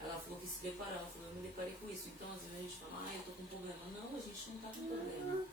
Ela falou que se deparou, ela falou, eu me deparei com isso. Então, às vezes a gente fala, eu tô com problema. Não, a gente não tá com problema.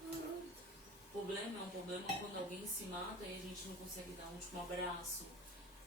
Problema é um problema quando alguém se mata e a gente não consegue dar um último abraço,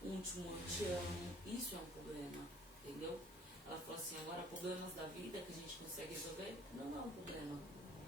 um último eu te amo. Isso é um problema, entendeu? Ela falou assim, agora problemas da vida que a gente consegue resolver, não é um problema.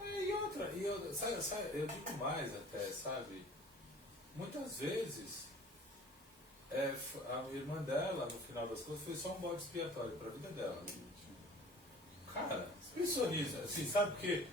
E outra, sabe, eu digo mais até, sabe? Muitas vezes... a irmã dela, no final das contas, foi só um bode expiatório para a vida dela. Cara, pensou nisso, assim, sabe? Porque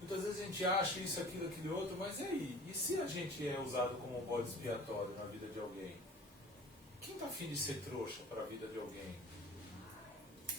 muitas vezes a gente acha isso, aquilo, aquele outro, mas e aí? E se a gente é usado como um bode expiatório na vida de alguém? Quem tá afim de ser trouxa para a vida de alguém?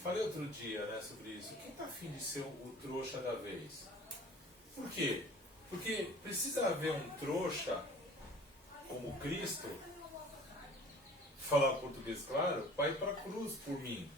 Falei outro dia, né, sobre isso. Quem tá afim de ser o trouxa da vez? Por quê? Porque precisa haver um trouxa como Cristo, falar português claro, para ir para a cruz por mim.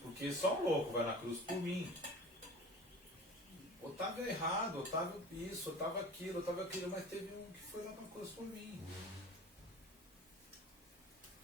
Porque só um louco vai na cruz por mim. Otávio é errado, Otávio isso, Otávio aquilo, mas teve um que foi lá para a cruz por mim.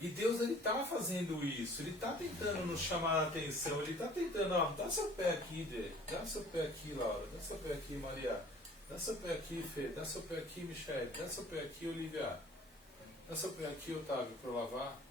E Deus, ele está fazendo isso, ele está tentando nos chamar a atenção, ele está tentando, dá seu pé aqui, Dê, dá seu pé aqui, Laura, dá seu pé aqui, Maria, dá seu pé aqui, Fê, dá seu pé aqui, Michele, dá seu pé aqui, Olivia. Dá seu pé aqui, Otávio, para lavar.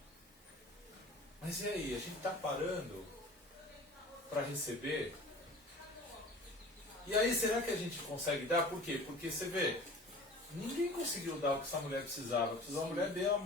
Mas e aí, a gente está parando para receber? E aí, será que a gente consegue dar? Por quê? Porque você vê, ninguém conseguiu dar o que essa mulher precisava. Precisava a mulher dela,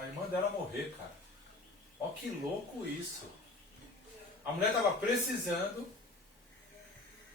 a irmã dela morrer, cara. Ó que louco isso. A mulher estava precisando,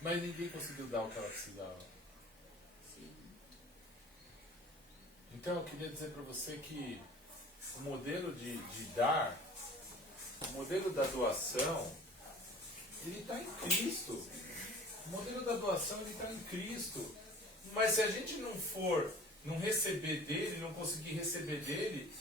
mas ninguém conseguiu dar o que ela precisava. Então eu queria dizer para você que o modelo de dar, o modelo da doação, ele está em Cristo. O modelo da doação, ele está em Cristo. Mas se a gente não receber dele, não conseguir receber dele,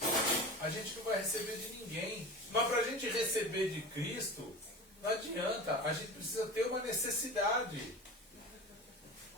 a gente não vai receber de ninguém. Mas para a gente receber de Cristo, não adianta, a gente precisa ter uma necessidade.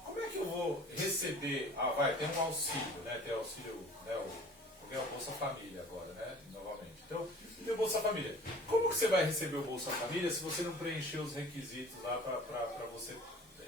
Como é que eu vou receber? Tem um auxílio, né? Tem auxílio, né? O Bolsa Família agora, né? Novamente. Então, tem o Bolsa Família. Como que você vai receber o Bolsa Família se você não preencher os requisitos lá para você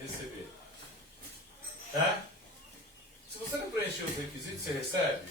receber? Se você não preencher os requisitos, você recebe?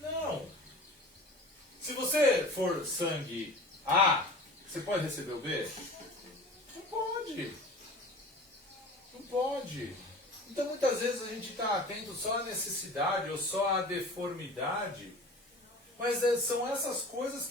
Não. Se você for sangue A, você pode receber o B? Não pode. Não pode. Então muitas vezes a gente está atento só à necessidade ou só à deformidade, mas são essas coisas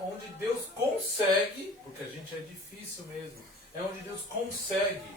onde Deus consegue, porque a gente é difícil mesmo, é onde Deus consegue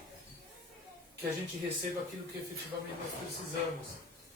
que a gente receba aquilo que efetivamente nós precisamos.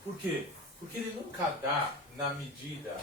Por quê? Porque Ele nunca dá na medida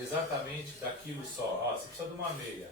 exatamente daquilo só. Você precisa de uma meia.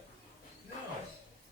Não.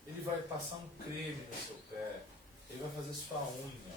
Ele vai passar um creme no seu pé. Ele vai fazer sua unha.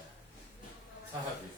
Sabe?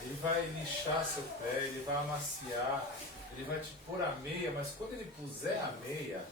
Ele vai lixar seu pé, ele vai amaciar, ele vai te pôr a meia, mas quando ele puser a meia,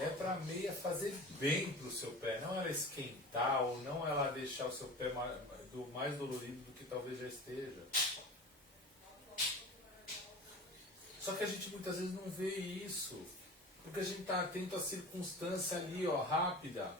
é para a meia fazer bem para o seu pé, não ela esquentar ou não ela deixar o seu pé mais dolorido do que talvez já esteja. Só que a gente muitas vezes não vê isso, porque a gente está atento à circunstância ali, rápida.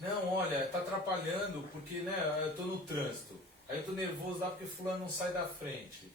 Não, olha, está atrapalhando porque eu estou no trânsito. Aí eu estou nervoso lá porque fulano não sai da frente.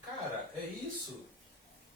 Cara, é isso?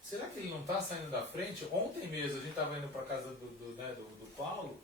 Será que ele não está saindo da frente? Ontem mesmo a gente estava indo para a casa do Paulo,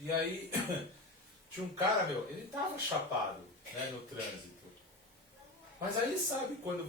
e aí tinha um cara, ele estava chapado no trânsito. Mas aí, sabe, quando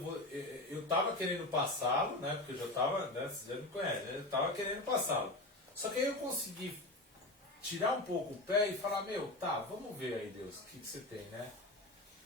eu estava querendo passá-lo, porque eu já estava, você já me conhece, eu estava querendo passá-lo. Só que aí eu consegui tirar um pouco o pé e falar, vamos ver aí, Deus, o que você tem,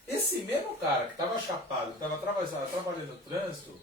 Esse mesmo cara que estava chapado, que estava trabalhando no trânsito,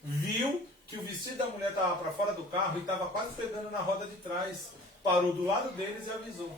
viu que o vestido da mulher estava para fora do carro e estava quase pegando na roda de trás. Parou do lado deles e avisou.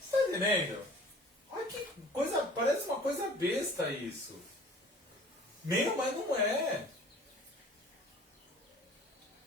Você está entendendo? Olha que coisa, parece uma coisa besta isso. Mas não é.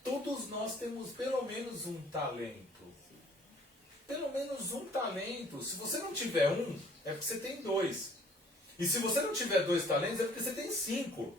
Todos nós temos pelo menos um talento. Pelo menos um talento. Se você não tiver um, é porque você tem dois. E se você não tiver 2 talentos, é porque você tem 5.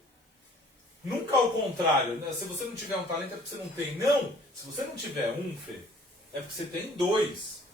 Nunca ao contrário. Se você não tiver um talento, é porque você não tem. Não! Se você não tiver um, Fê, é porque você tem 2.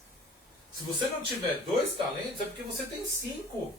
Se você não tiver 2 talentos, é porque você tem 5.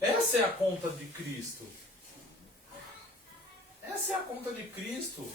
Essa é a conta de Cristo. Essa é a conta de Cristo.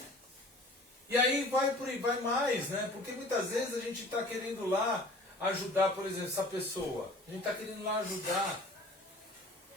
E aí vai mais, Porque muitas vezes a gente está querendo lá ajudar, por exemplo, essa pessoa. A gente está querendo lá ajudar.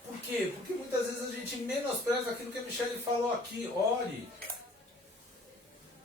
Por quê? Porque muitas vezes a gente menospreza aquilo que a Michelle falou aqui. Ore.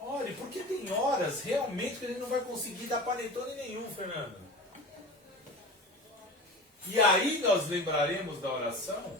Ore, porque tem horas realmente que a gente não vai conseguir dar panetone nenhum, Fernando. E aí nós lembraremos da oração?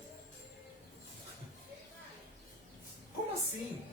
Como assim?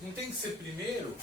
Não tem que ser primeiro?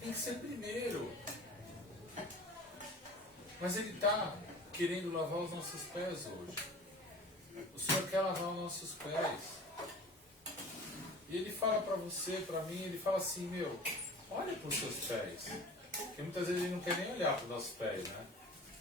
Tem que ser primeiro. Mas Ele está querendo lavar os nossos pés hoje. O Senhor quer lavar os nossos pés. E Ele fala para você, para mim, Ele fala assim, olha para os seus pés. Porque muitas vezes Ele não quer nem olhar para os nossos pés,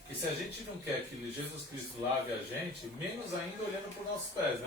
E se a gente não quer que Jesus Cristo lave a gente, menos ainda olhando para os nossos pés,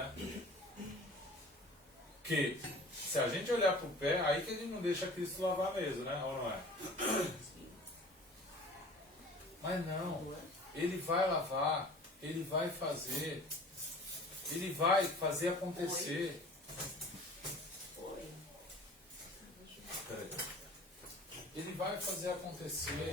Porque se a gente olhar para o pé, aí que a gente não deixa Cristo lavar mesmo, Ou não é? Mas não, Ele vai lavar, Ele vai fazer acontecer. Ele vai fazer acontecer.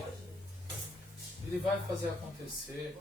Ele vai fazer acontecer.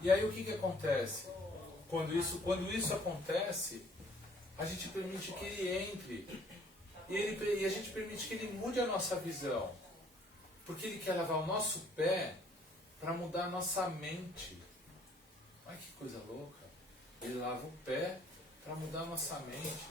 E aí o que acontece? Quando isso acontece, a gente permite que Ele entre. E a gente permite que Ele mude a nossa visão. Porque Ele quer lavar o nosso pé para mudar a nossa mente. Olha que coisa louca. Ele lava o pé para mudar a nossa mente.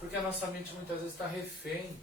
Porque a nossa mente muitas vezes está refém.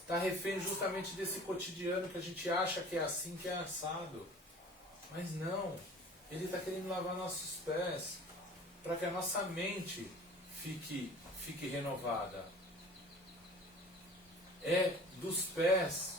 Está refém justamente desse cotidiano que a gente acha que é assim, que é assado. Mas não. Ele está querendo lavar nossos pés para que a nossa mente fique renovada. É dos pés.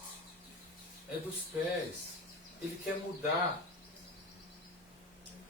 É dos pés. Ele quer mudar.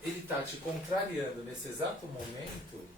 Ele está te contrariando nesse exato momento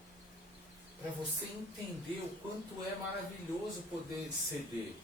para você entender o quanto é maravilhoso poder ceder.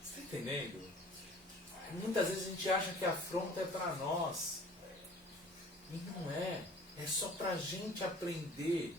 Você está entendendo? Muitas vezes a gente acha que a afronta é para nós. E não é. É só para a gente aprender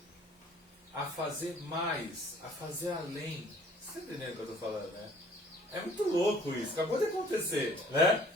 a fazer mais, a fazer além. Você está entendendo o que eu estou falando, né? É muito louco isso. Acabou de acontecer, né?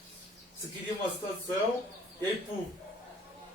Você queria uma situação e aí, pum.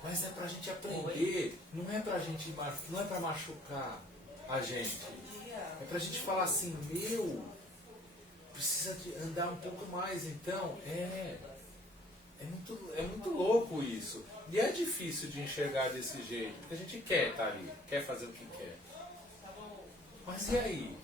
Mas é pra gente aprender. Não é pra gente, não é pra machucar a gente. É pra gente falar assim, precisa de andar um pouco mais. Então, é muito louco isso. E é difícil de enxergar desse jeito. Porque a gente quer estar ali, quer fazer o que quer. Mas e aí?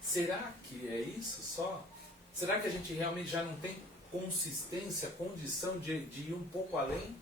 Será que é isso só? Será que a gente realmente já não tem consistência, condição de ir um pouco além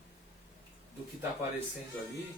do que está aparecendo ali?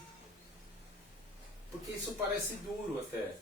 Porque isso parece duro até.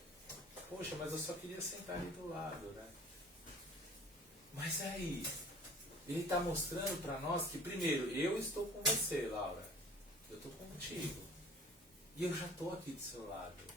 Poxa, mas eu só queria sentar ali do lado, né? Mas aí, ele está mostrando para nós que, primeiro, eu estou com você, Laura. Eu estou contigo. E eu já estou aqui do seu lado.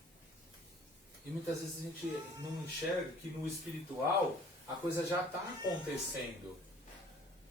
E muitas vezes a gente não enxerga que no espiritual a coisa já está acontecendo.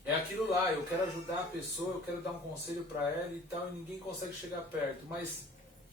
É aquilo lá, eu quero ajudar a pessoa, eu quero dar um conselho para ela e tal, e ninguém consegue chegar perto. Mas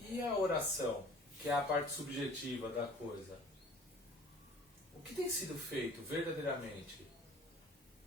e a oração, que é a parte subjetiva da coisa? O que tem sido feito verdadeiramente?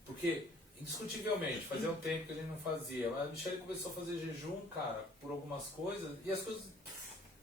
Porque, indiscutivelmente, fazia um tempo que a gente não fazia, mas a Michelle começou a fazer jejum, cara, por algumas coisas, e as coisas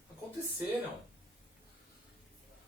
aconteceram.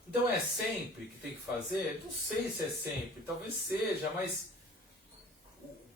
Então é sempre que tem que fazer? Não sei se é sempre, talvez seja, mas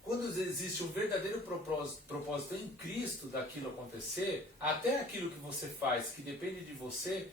quando existe um verdadeiro propósito em Cristo daquilo acontecer, até aquilo que você faz, que depende de você,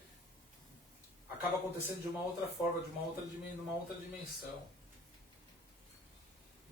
acaba acontecendo de uma outra forma, de uma outra dimensão.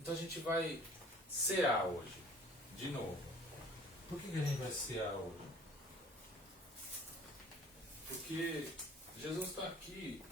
Então a gente vai cear hoje, de novo. Por que a gente vai cear hoje? Porque Jesus está aqui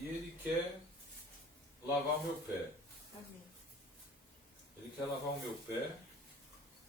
e Ele quer lavar o meu pé. Amém. Ele quer lavar o meu pé.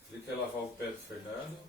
Ele quer lavar o pé do Fernando.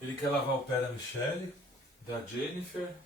Ele quer lavar o pé da Michelle, da Jennifer,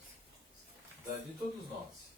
de todos nós.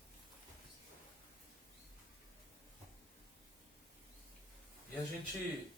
E a gente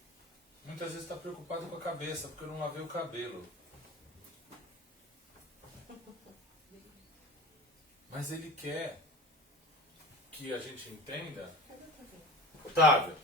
muitas vezes está preocupado com a cabeça, porque eu não lavei o cabelo. Mas Ele quer que a gente entenda. Otávio,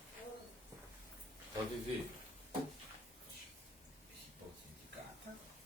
pode vir.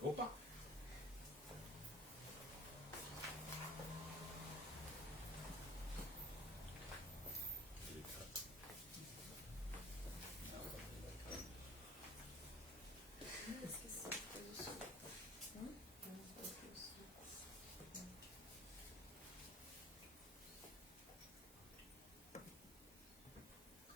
Opa!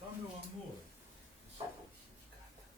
Tá, meu amor.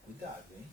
Cuidado, hein?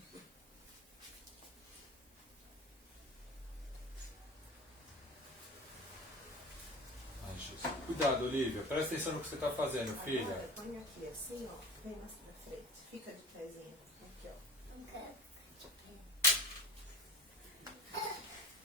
Ai, Jesus. Cuidado, Olivia. Presta atenção no que você está fazendo, filha. Agora, põe aqui assim, ó. Vem mais pra frente. Fica de pezinho. Aqui, ó. Não quero.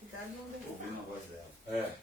Cuidado, não derruba. Ouvindo a voz dela. É.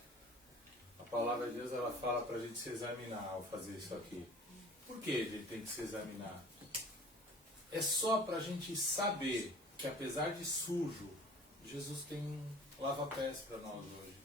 A palavra de Deus, ela fala pra gente se examinar ao fazer isso aqui. Por que a gente tem que se examinar? É só pra gente saber que, apesar de sujo, Jesus tem um lava-pés para nós hoje.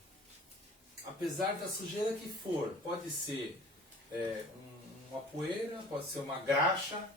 Apesar da sujeira que for, pode ser uma poeira, pode ser uma graxa,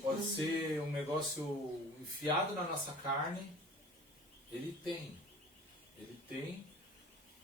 pode ser um negócio enfiado na nossa carne. Ele tem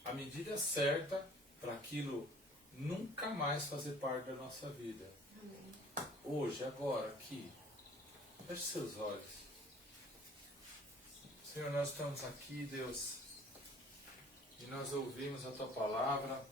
a medida certa para aquilo nunca mais fazer parte da nossa vida. hoje, agora, aqui. Feche seus olhos. Senhor, nós estamos aqui, Deus, e nós ouvimos a Tua palavra.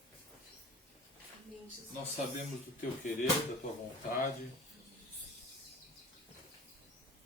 Nós sabemos do Teu querer, da Tua vontade.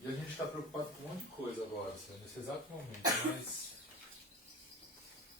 E a gente está preocupado com um monte de coisa agora, Senhor, nesse exato momento, mas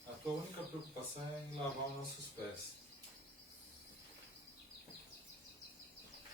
a Tua única preocupação é em lavar os nossos pés.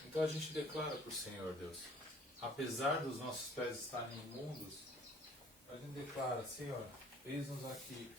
Então a gente declara para o Senhor, Deus, apesar dos nossos pés estarem imundos, a gente declara, Senhor, eis-nos aqui,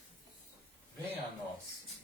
venha a nós.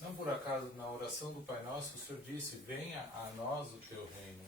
Não por acaso, na oração do Pai Nosso, o Senhor disse, venha a nós o Teu reino.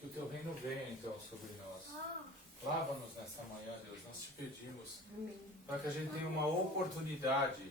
Que o Teu reino venha, então, sobre nós. Lava-nos nessa manhã, Deus, nós te pedimos, para que a gente tenha uma oportunidade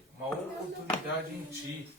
em Ti.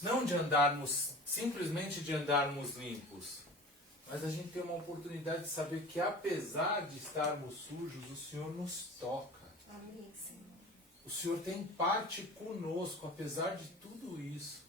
Não de andarmos, simplesmente de andarmos limpos, mas a gente tem uma oportunidade de saber que apesar de estarmos sujos, o Senhor nos toca. O Senhor tem parte conosco, apesar de tudo isso.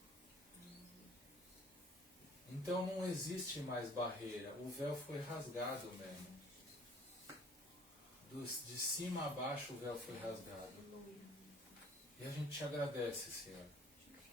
Então não existe mais barreira, o véu foi rasgado mesmo. De cima a baixo o véu foi rasgado. E a gente te agradece, Senhor.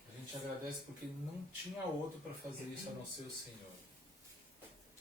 A gente te agradece porque não tinha outro para fazer isso a não ser o Senhor.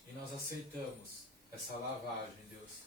E nós aceitamos essa lavagem, Deus,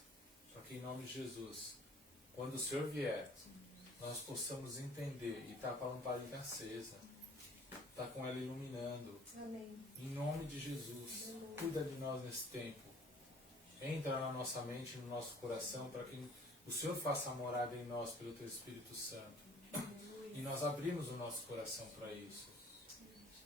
para que em nome de Jesus, quando o Senhor vier, nós possamos entender e estar com a lamparina acesa, estar com ela iluminando. Amém. Em nome de Jesus, cuida de nós nesse tempo. Entra na nossa mente, no nosso coração, para que o Senhor faça a morada em nós pelo Teu Espírito Santo. E nós abrimos o nosso coração para isso.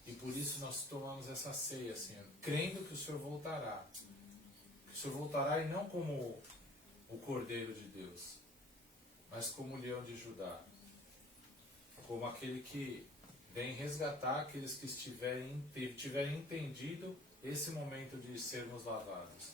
E por isso nós tomamos essa ceia, Senhor, crendo que o Senhor voltará. Que o Senhor voltará e não como o Cordeiro de Deus, mas como o Leão de Judá. Como aquele que vem resgatar aqueles que tiverem entendido esse momento de sermos lavados.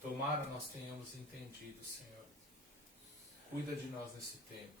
Tomara nós tenhamos entendido, Senhor. Cuida de nós nesse tempo.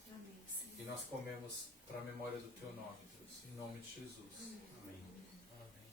E nós comemos para a memória do Teu nome, Deus. Em nome de Jesus. Amém. Amém.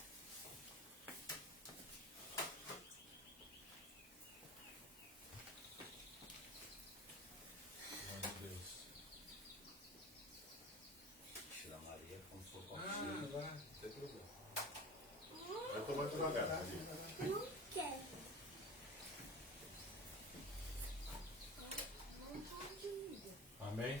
Amém?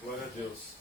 Glória a Deus.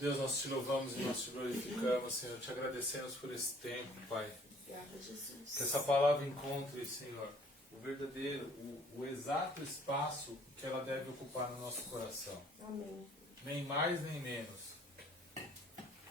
Deus, nós te louvamos e nós te glorificamos, Senhor. Te agradecemos por esse tempo, Pai. Que essa palavra encontre, Senhor, o verdadeiro, o exato espaço que ela deve ocupar no nosso coração. Amém. Nem mais nem menos.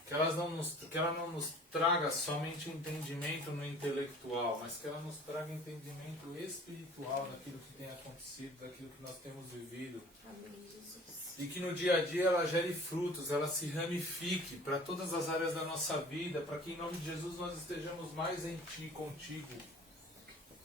Que ela não nos traga somente entendimento no intelectual, mas que ela nos traga entendimento espiritual daquilo que tem acontecido, daquilo que nós temos vivido. Amém, Jesus. E que no dia a dia ela gere frutos, ela se ramifique para todas as áreas da nossa vida, para que em nome de Jesus nós estejamos mais em Ti, contigo.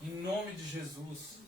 Em nome de Jesus.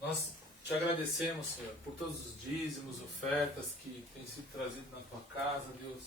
Nós te agradecemos, Senhor, por todos os dízimos, ofertas que têm sido trazidos na Tua casa, Deus.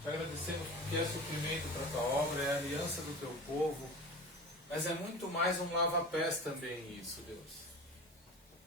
Te agradecemos porque é suprimento para a Tua obra, é a aliança do Teu povo. Mas é muito mais um lava-pés também isso, Deus.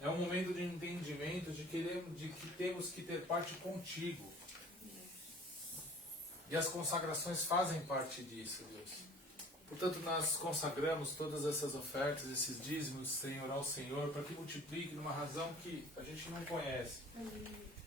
É um momento de entendimento de que temos que ter parte contigo. E as consagrações fazem parte disso, Deus. Portanto, nós consagramos todas essas ofertas, esses dízimos, Senhor, ao Senhor, para que multiplique numa razão que a gente não conhece.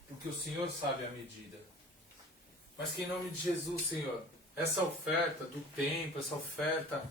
Porque o Senhor sabe a medida. Mas que em nome de Jesus, Senhor, essa oferta do tempo, essa oferta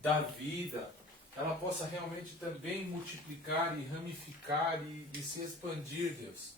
da vida, ela possa realmente também multiplicar e ramificar e se expandir, Deus.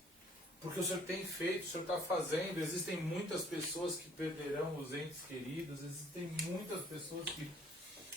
Porque o Senhor tem feito, o Senhor está fazendo. Existem muitas pessoas que perderão os entes queridos, existem muitas pessoas que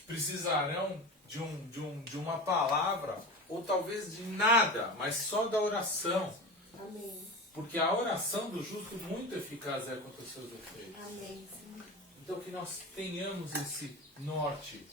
precisarão de uma palavra ou talvez de nada, mas só da oração. Amém. Porque a oração do justo muito eficaz é contra os seus efeitos. Amém, Senhor. Então que nós tenhamos esse norte,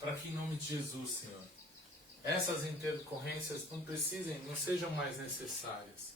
para que em nome de Jesus, Senhor, essas intercorrências não sejam mais necessárias.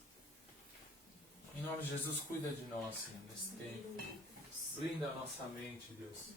Em nome de Jesus, cuida de nós, Senhor, nesse tempo. Blinda a nossa mente, Deus.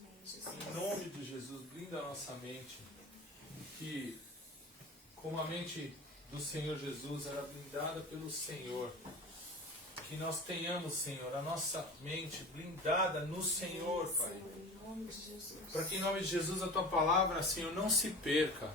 Em nome de Jesus, blinda a nossa mente. Que, como a mente do Senhor Jesus era blindada pelo Senhor, que nós tenhamos, Senhor, a nossa mente blindada no Senhor, Pai. Para que em nome de Jesus a Tua palavra, Senhor, não se perca.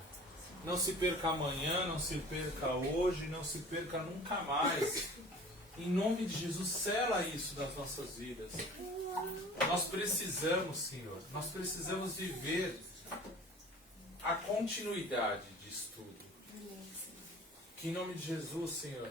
Não se perca amanhã, não se perca hoje, não se perca nunca mais. Em nome de Jesus, sela isso das nossas vidas. Nós precisamos, Senhor, nós precisamos viver a continuidade de estudo. Que em nome de Jesus, Senhor,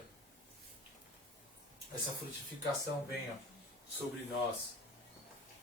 essa frutificação venha sobre nós.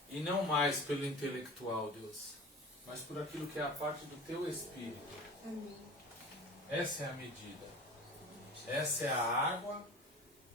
E não mais pelo intelectual, Deus, mas por aquilo que é a parte do Teu Espírito. Essa é a medida. Essa é a água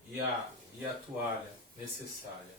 e a toalha necessária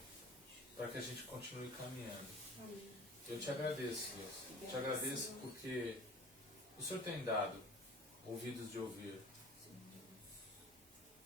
para que a gente continue caminhando. Eu te agradeço, Deus. Te agradeço porque o Senhor tem dado ouvidos de ouvir.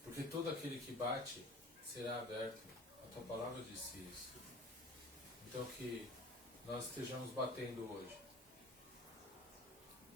Porque todo aquele que bate será aberto. A Tua palavra disse isso. Então que nós estejamos batendo hoje.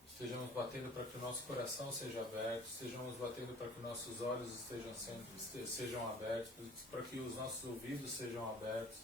Estejamos batendo para que o nosso coração seja aberto, estejamos batendo para que nossos olhos sejam abertos, para que os nossos ouvidos sejam abertos,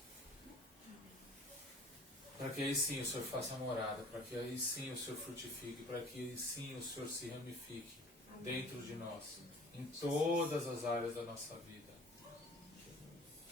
para que aí sim o Senhor faça morada, para que aí sim o Senhor frutifique, para que aí sim o Senhor se ramifique dentro de nós, em todas as áreas da nossa vida.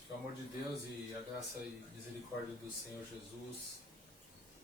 Que o amor de Deus e a graça e misericórdia do Senhor Jesus,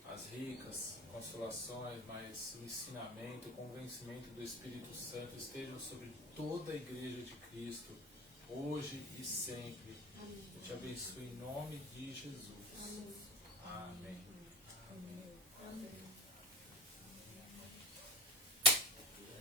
as ricas consolações, mas o ensinamento, o convencimento do Espírito Santo estejam sobre toda a Igreja de Cristo, hoje e sempre. Eu te abençoo em nome de Jesus. Amém.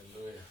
Aleluia.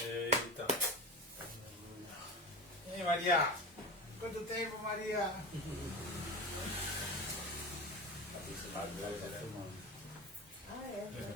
Eita. E aí, Maria? Quanto tempo, Maria?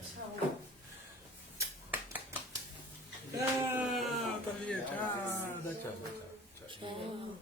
Tchau. Tchau, Thalia, tchau. Tchau.